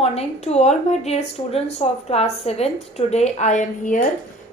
morning to all my dear students of class 7th. Today I am here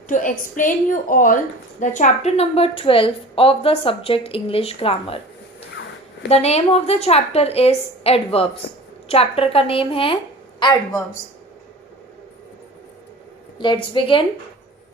to explain you all the chapter number 12 of the subject English Grammar. The name of the chapter is Adverbs. Chapter का name है Adverbs. Let's begin.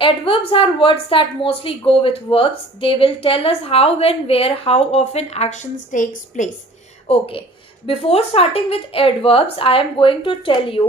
Adverbs are words that mostly go with verbs. They will tell us how, when, where, how often actions takes place. Okay. Before starting with adverbs, I am going to tell you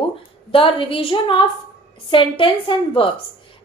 the revision of sentence and verbs.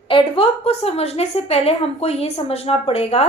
Adverb को समझने से पहले हमको ये समझना पड़ेगा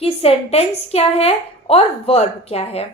कि sentence क्या है और verb क्या है.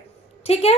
ठीक है?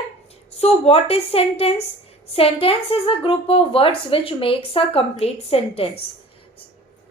So what is sentence? Sentence is a group of words which makes a complete sentence.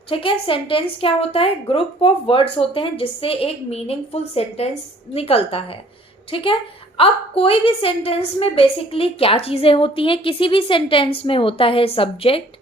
ठीक है? सेंटेंस क्या होता है? ग्रुप ऑफ वर्ड्स होते हैं जिससे एक मीनिंगफुल सेंटेंस निकलता है. ठीक है? अब कोई भी सेंटेंस में बेसिकली क्या चीजें होती हैं? किसी भी सेंटेंस में होता है सब्जेक्ट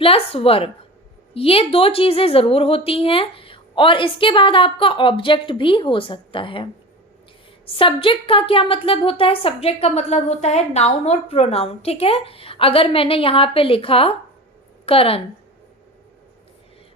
प्लस वर्ब. ये दो चीजें जरूर होती हैं और इसके बाद आपका ऑब्जेक्ट भी हो सकता है. सब्जेक्ट का क्या मतलब होता है? सब्जेक्ट का मतलब होता है नाउन और प्रोनाउन. ठीक है? अगर मैंने यहां पे लिखा करण.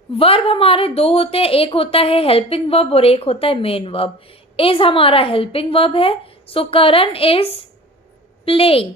वर्ब हमारे दो होते हैं, एक होता है हेल्पिंग वर्ब और एक होता है मेन वर्ब. इज हमारा हेल्पिंग वर्ब है, सो करण इज प्लेइंग.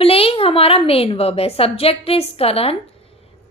प्लेइंग हमारा मेन वर्ब है. सब्जेक्ट इज करण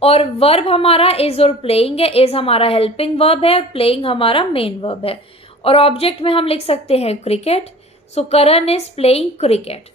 और वर्ब हमारा इज और प्लेइंग है. इज हमारा हेल्पिंग वर्ब है, प्लेइंग हमारा मेन वर्ब है. और ऑब्जेक्ट में हम लिख सकते हैं cricket. So Karan is playing cricket.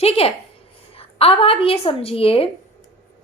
ठीक है? अब आप ये समझिए,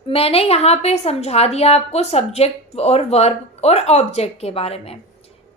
मैंने यहाँ पे समझा दिया आपको सब्जेक्ट और वर्ब और ऑब्जेक्ट के बारे में.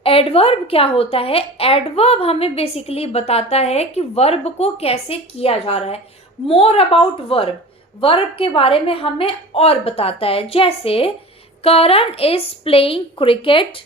एडवर्ब क्या होता है? एडवर्ब हमें बेसिकली बताता है कि वर्ब को कैसे किया जा रहा है. More about verb. वर्ब के बारे में हमें और बताता है. जैसे करण इज प्लेइंग क्रिकेट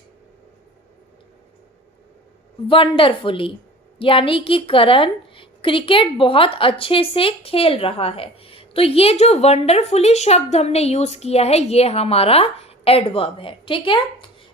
वंडरफुली, यानी कि करण क्रिकेट बहुत अच्छे से खेल रहा है. तो ये जो वंडरफुली शब्द हमने यूज किया है ये हमारा एडवर्ब है. ठीक है?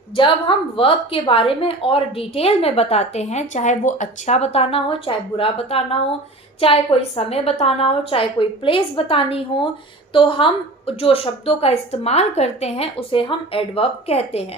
जब हम वर्ब के बारे में और डिटेल में बताते हैं, चाहे वो अच्छा बताना हो, चाहे बुरा बताना हो, चाहे कोई समय बताना हो, चाहे कोई प्लेस बतानी हो, तो हम जो शब्दों का इस्तेमाल करते हैं उसे हम एडवर्ब कहते हैं.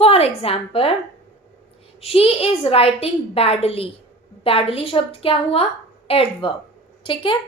For example, she is writing badly. Badly शब्द क्या हुआ? एडवर्ब. ठीक है?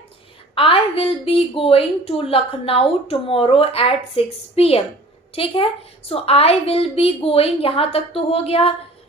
I will be going to Lucknow tomorrow at 6 PM. ठीक है? So I will be going यहां तक तो हो गया.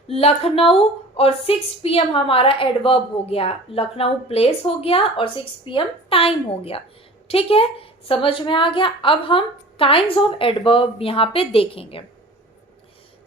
लखनऊ और 6 PM हमारा एडवर्ब हो गया. लखनऊ प्लेस हो गया और 6 PM टाइम हो गया. ठीक है? समझ में आ गया? अब हम काइंड्स ऑफ एडवर्ब यहां पे देखेंगे.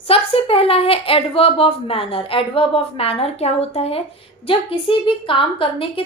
सबसे पहला है adverb of manner. Adverb of manner क्या होता है? जब किसी भी काम करने के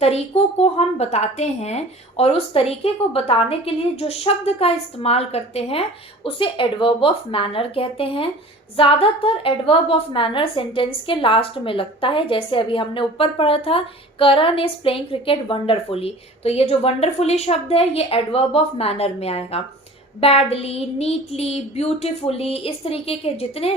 तरीकों को हम बताते हैं और उस तरीके को बताने के लिए जो शब्द का इस्तेमाल करते हैं उसे एडवर्ब ऑफ मैनर कहते हैं. ज़्यादातर एडवर्ब ऑफ मैनर सेंटेंस के लास्ट में लगता है. जैसे अभी हमने ऊपर पढ़ा था, करण इज प्लेइंग क्रिकेट वंडरफुली. तो ये जो वंडरफुली शब्द है ये एडवर्ब ऑफ मैनर में आएगा. बैडली, नीटली, ब्यूटिफुली, इस तरीके के जितने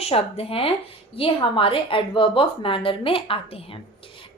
शब्द हैं ये हमारे एडवर्ब ऑफ मैनर में आते हैं.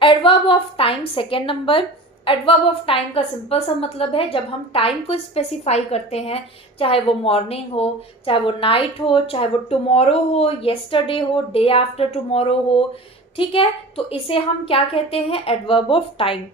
Adverb of time second number. Adverb of time का सिंपल सा मतलब है जब हम टाइम को स्पेसिफाई करते हैं, चाहे वो मॉर्निंग हो, चाहे वो नाइट हो, चाहे वो टुमारो हो, येस्टरडे हो, डे आफ्टर टुमारो हो. ठीक है? तो इसे हम क्या कहते हैं? Adverb of time.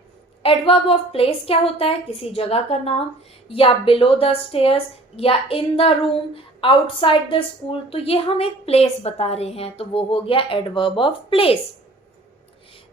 Adverb of place क्या होता है? किसी जगह का नाम, या बिलो द स्टेयर्स, या in the room, outside the school. तो ये हम एक प्लेस बता रहे हैं तो वो हो गया adverb of place.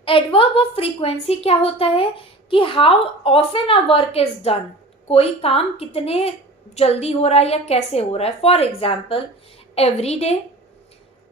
Adverb of frequency क्या होता है? कि how often a work is done. कोई काम कितने जल्दी हो रहा है या कैसे हो रहा है. For example, every day,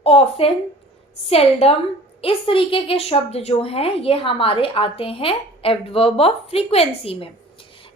often, seldom, इस तरीके के शब्द जो हैं ये हमारे आते हैं एडवर्ब ऑफ फ्रीक्वेंसी में.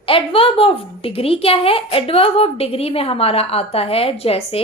एडवर्ब ऑफ डिग्री क्या है? एडवर्ब ऑफ डिग्री में हमारा आता है जैसे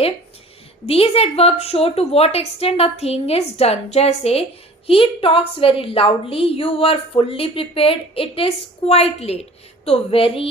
these adverb show to what extent a thing is done. जैसे he talks very loudly, you were fully prepared, it is quite late. तो very,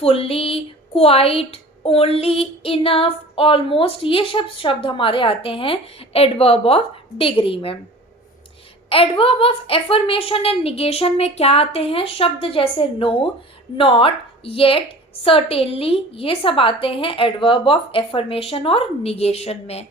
fully, quite, only, enough, almost, ये शब्द हमारे आते हैं एडवर्ब ऑफ डिग्री में. Adverb of affirmation and negation में क्या आते हैं? शब्द जैसे नो, नॉट, येट, सर्टेनली, ये सब आते हैं एडवर्ब ऑफ एफर्मेशन और निगेशन में।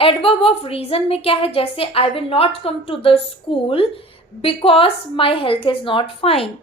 एडवर्ब ऑफ रीजन में क्या है? जैसे I will not come to the school because my health is not fine.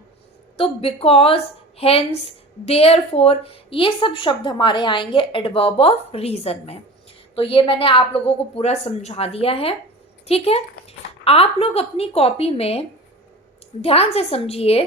तो बिकॉज, हेंस, देयरफॉर, ये सब शब्द हमारे आएंगे एडवर्ब ऑफ रीजन में। तो ये मैंने आप लोगों को पूरा समझा दिया है, ठीक है। आप लोग अपनी कॉपी में ध्यान से समझिए,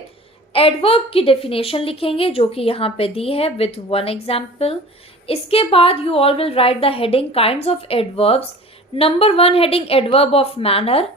एडवर्ब की डेफिनेशन लिखेंगे जो कि यहाँ पे दी है विथ वन एग्जाम्पल। इसके बाद you all will write the heading kinds of adverbs. Number 1 heading adverb of manner,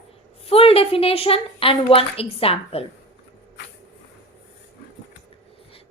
full definition and one example.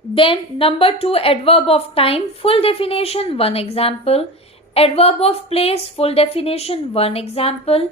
Then number 2 adverb of time, full definition, one example. Adverb of place, full definition, one example.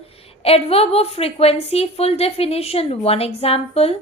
Adverb of frequency, full definition, one example.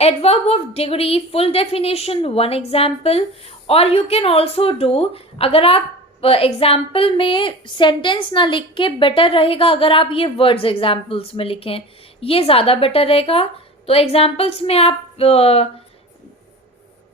Adverb of degree, full definition, one example. Or you can also do, अगर आप example में sentence ना लिख के better रहेगा अगर आप ये वर्ड्स एग्जाम्पल्स में लिखें, ये ज़्यादा बेटर रहेगा। तो एग्जाम्पल्स में आप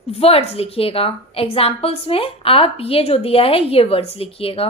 वर्ड्स लिखिएगा, एग्जाम्पल्स में आप ये जो दिया है ये वर्ड्स लिखिएगा,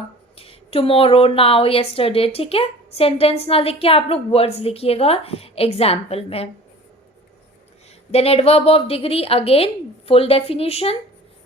टुमारो, नाउ, यस्टरडे, ठीक है। सेंटेंस ना लिख के आप लोग वर्ड्स लिखिएगा एग्जाम्पल में। Then adverb of degree, again full definition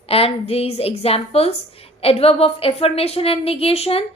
and these examples. Adverb of affirmation and negation,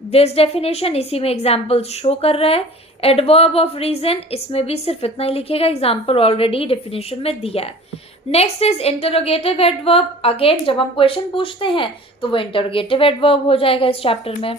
this definition, इसी में एग्जाम्पल शो कर रहा है। एडवर्ब ऑफ रीजन, इसमें भी सिर्फ इतना ही लिखेगा, एग्जाम्पल ऑलरेडी डेफिनेशन में दिया है। Next is interrogative adverb. Again जब हम क्वेश्चन पूछते हैं तो वो इंटरोगेटिव एडवर्ब हो जाएगा इस चैप्टर में,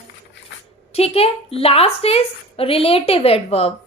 ठीक है। Last is relative adverb.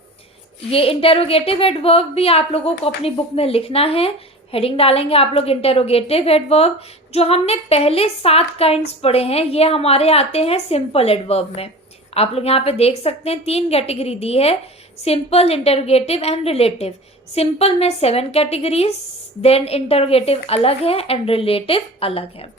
ये इंटरोगेटिव एडवर्ब भी आप लोगों को अपनी बुक में लिखना है, हेडिंग डालेंगे आप लोग इंटरोगेटिव एडवर्ब। जो हमने पहले 7 काइंड्स पढ़े हैं ये हमारे आते हैं सिंपल एडवर्ब में। आप लोग यहाँ पे देख सकते हैं 3 कैटेगरी दी है, simple, interrogative and relative. Simple में 7 कैटेगरीज, देन इंटरोगेटिव अलग है एंड रिलेटिव अलग है।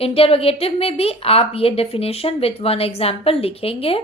इंटरोगेटिव में भी आप ये डेफिनेशन विथ वन एग्जाम्पल लिखेंगे।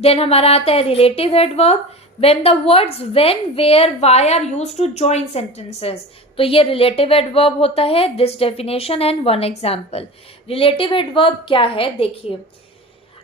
देन हमारा आता है relative adverb, when the words when, where, why are used to join sentences, तो ये रिलेटिव एडवर्ब होता है। This definition and one example. Relative adverb क्या है देखिए,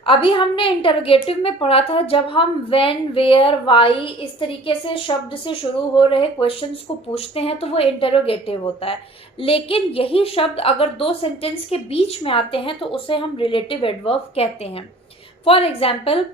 अभी हमने इंटरोगेटिव में पढ़ा था जब हम when, where, why इस तरीके से शब्द से शुरू हो रहे क्वेश्चंस को पूछते हैं तो वो इंटरोगेटिव होता है। लेकिन यही शब्द अगर 2 सेंटेंस के बीच में आते हैं तो उसे हम रिलेटिव एडवर्ब कहते हैं। For example,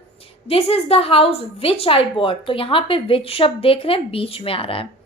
this is the house which I bought, तो यहाँ पे विच शब्द देख रहे हैं बीच में आ रहा है।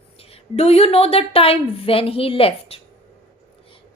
Do you know the time when he left,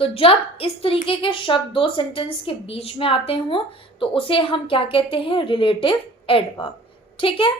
तो जब इस तरीके के शब्द 2 सेंटेंस के बीच में आते हों तो उसे हम क्या कहते हैं? रिलेटिव एडवर्ब, ठीक है।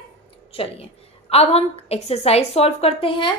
चलिए अब हम एक्सरसाइज सॉल्व करते हैं।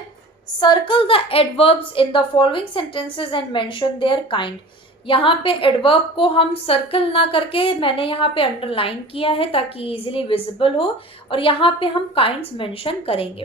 Circle the adverbs in the following sentences and mention their kind. यहाँ पे एडवर्ब को हम सर्कल ना करके मैंने यहाँ पे अंडरलाइन किया है ताकि इजीली विजिबल हो, और यहाँ पे हम काइंड्स मेंशन करेंगे।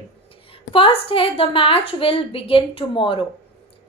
फर्स्ट है the match will begin tomorrow,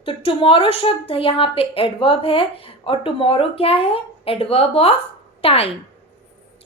तो टुमारो शब्द यहाँ पे एडवर्ब है और टुमारो क्या है? Adverb of time.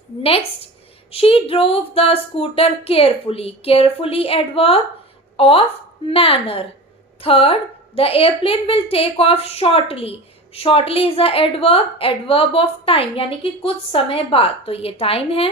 Next, she drove the scooter carefully, carefully adverb of manner. Third, the airplane will take off shortly, shortly is a adverb, adverb of time यानी कि कुछ समय बाद, तो ये टाइम है।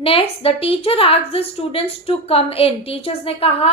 Next, the teacher asked the students to come in, teachers ने कहा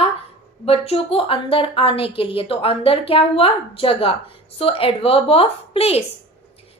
बच्चों को अंदर आने के लिए, तो अंदर क्या हुआ? जगह, so adverb of place.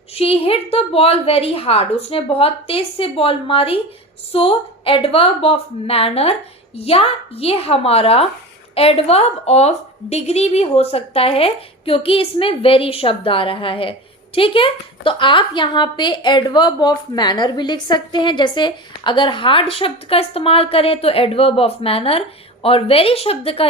She hit the ball very hard, उसने बहुत तेज से बॉल मारी, सो एडवर्ब ऑफ मैनर, या ये हमारा एडवर्ब ऑफ डिग्री भी हो सकता है क्योंकि इसमें वेरी शब्द आ रहा है, ठीक है। तो आप यहाँ पे एडवर्ब ऑफ मैनर भी लिख सकते हैं, जैसे अगर हार्ड शब्द का इस्तेमाल करें तो एडवर्ब ऑफ मैनर, और वेरी शब्द का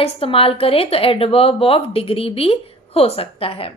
इस्तेमाल करें तो एडवर्ब ऑफ डिग्री भी हो सकता है।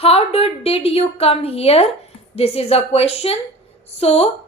How did you come here, this is a question, so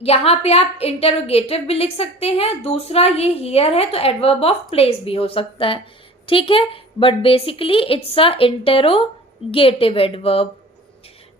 यहाँ पे आप इंटरोगेटिव भी लिख सकते हैं। दूसरा ये हियर है तो एडवर्ब ऑफ प्लेस भी हो सकता है, ठीक है, but basically it's a interrogative adverb.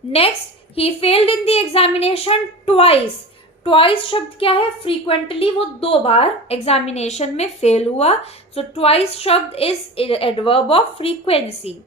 Next, he failed in the examination twice, twice शब्द क्या है? फ्रीक्वेंटली, वो 2 बार एग्जामिनेशन में फेल हुआ, सो ट्वाइस शब्द is adverb of frequency.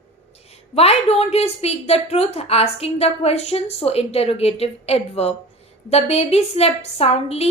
Why don't you speak the truth? Asking the question, so interrogative adverb. The baby slept soundly.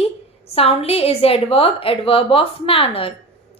Soundly is adverb of manner.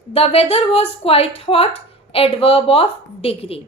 The weather was quite hot, adverb of degree.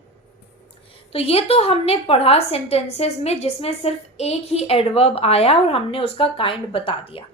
तो ये तो हमने पढ़ा sentences में जिसमें सिर्फ एक ही adverb आया और हमने उसका काइंड बता दिया.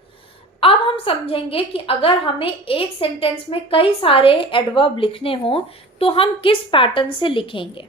अब हम समझेंगे कि अगर हमें एक सेंटेंस में कई सारे एडवर्ब लिखने हों तो हम किस पैटर्न से लिखेंगे.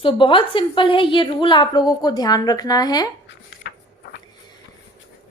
सो बहुत सिंपल है, ये रूल आप लोगों को ध्यान रखना है.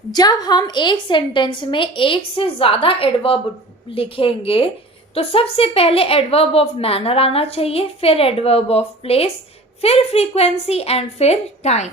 जब हम एक सेंटेंस में एक से ज्यादा एडवर्ब लिखेंगे तो सबसे पहले एडवर्ब ऑफ मैनर आना चाहिए, फिर एडवर्ब ऑफ प्लेस, फिर फ्रीक्वेंसी एंड फिर टाइम.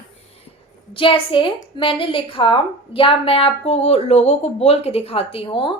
जैसे मैंने लिखा, या मैं आपको लोगों को बोल के दिखाती हूँ.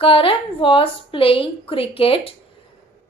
Karan was playing cricket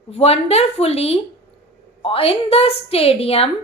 wonderfully in the stadium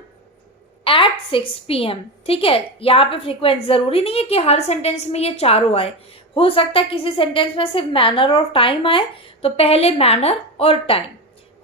at 6 PM. ठीक है, यहाँ पे फ्रीक्वेंसी जरूरी नहीं है कि हर सेंटेंस में ये चारों आए. हो सकता है किसी सेंटेंस में सिर्फ मैनर और टाइम आए तो पहले मैनर और टाइम.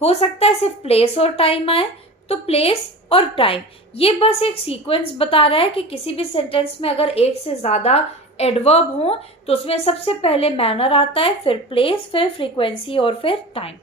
हो सकता है सिर्फ प्लेस और टाइम आए तो प्लेस और टाइम. ये बस एक सीक्वेंस बता रहा है कि किसी भी सेंटेंस में अगर एक से ज्यादा एडवर्ब हो तो उसमें सबसे पहले मैनर आता है, फिर प्लेस, फिर फ्रीक्वेंसी और फिर time.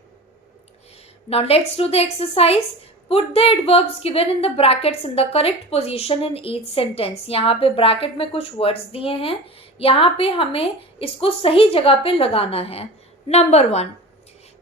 Now let's do the exercise. Put the adverbs given in the brackets in the correct position in each sentence. यहाँ पे ब्रैकेट में कुछ वर्ड्स दिए हैं, यहाँ पे हमें इसको सही जगह पे लगाना है. Number 1,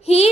he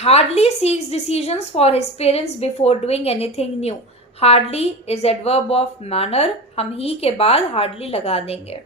hardly seeks decisions for his parents before doing anything new. Hardly is adverb of manner, हम he के बाद hardly लगा देंगे.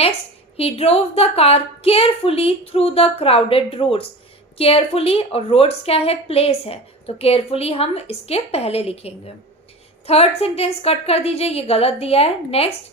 Next, he drove the car carefully through the crowded roads. Carefully और रोड्स क्या है? Place है, तो केयरफुली हम इसके पहले लिखेंगे. थर्ड सेंटेंस कट कर दीजिए, ये गलत दिया है. Next,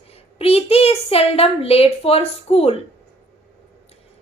Preeti is seldom late for school.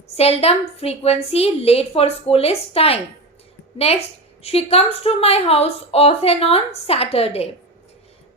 Seldom frequency, late for school is time. Next, she comes to my house often on Saturday.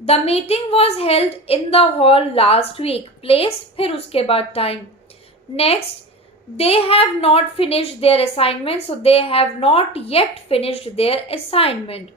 The meeting was held in the hall last week. Place, फिर उसके बाद time. Next, they have not finished their assignment, so they have not yet finished their assignment.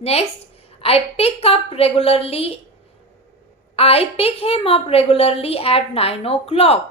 Next, I pick him up regularly at 9 o'clock.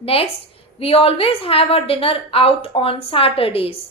Next, we always have our dinner out on Saturdays.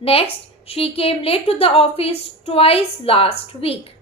Next, she came late to the office twice last week.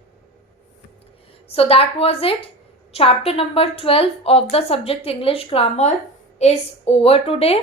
So that was it. Chapter number 12 of the subject English Grammar is over today.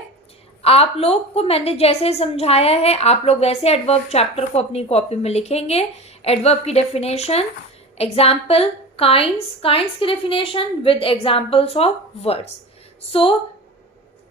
आप लोग को मैंने जैसे समझाया है आप लोग वैसे एडवर्ब चैप्टर को अपनी कॉपी में लिखेंगे. एडवर्ब की डेफिनेशन, एग्जाम्पल, काइंड्स की definition with examples of words. So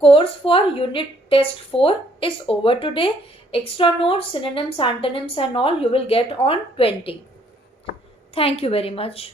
course for unit test 4 is over today. Extra notes, synonyms, antonyms and all you will get on 20. Thank you very much.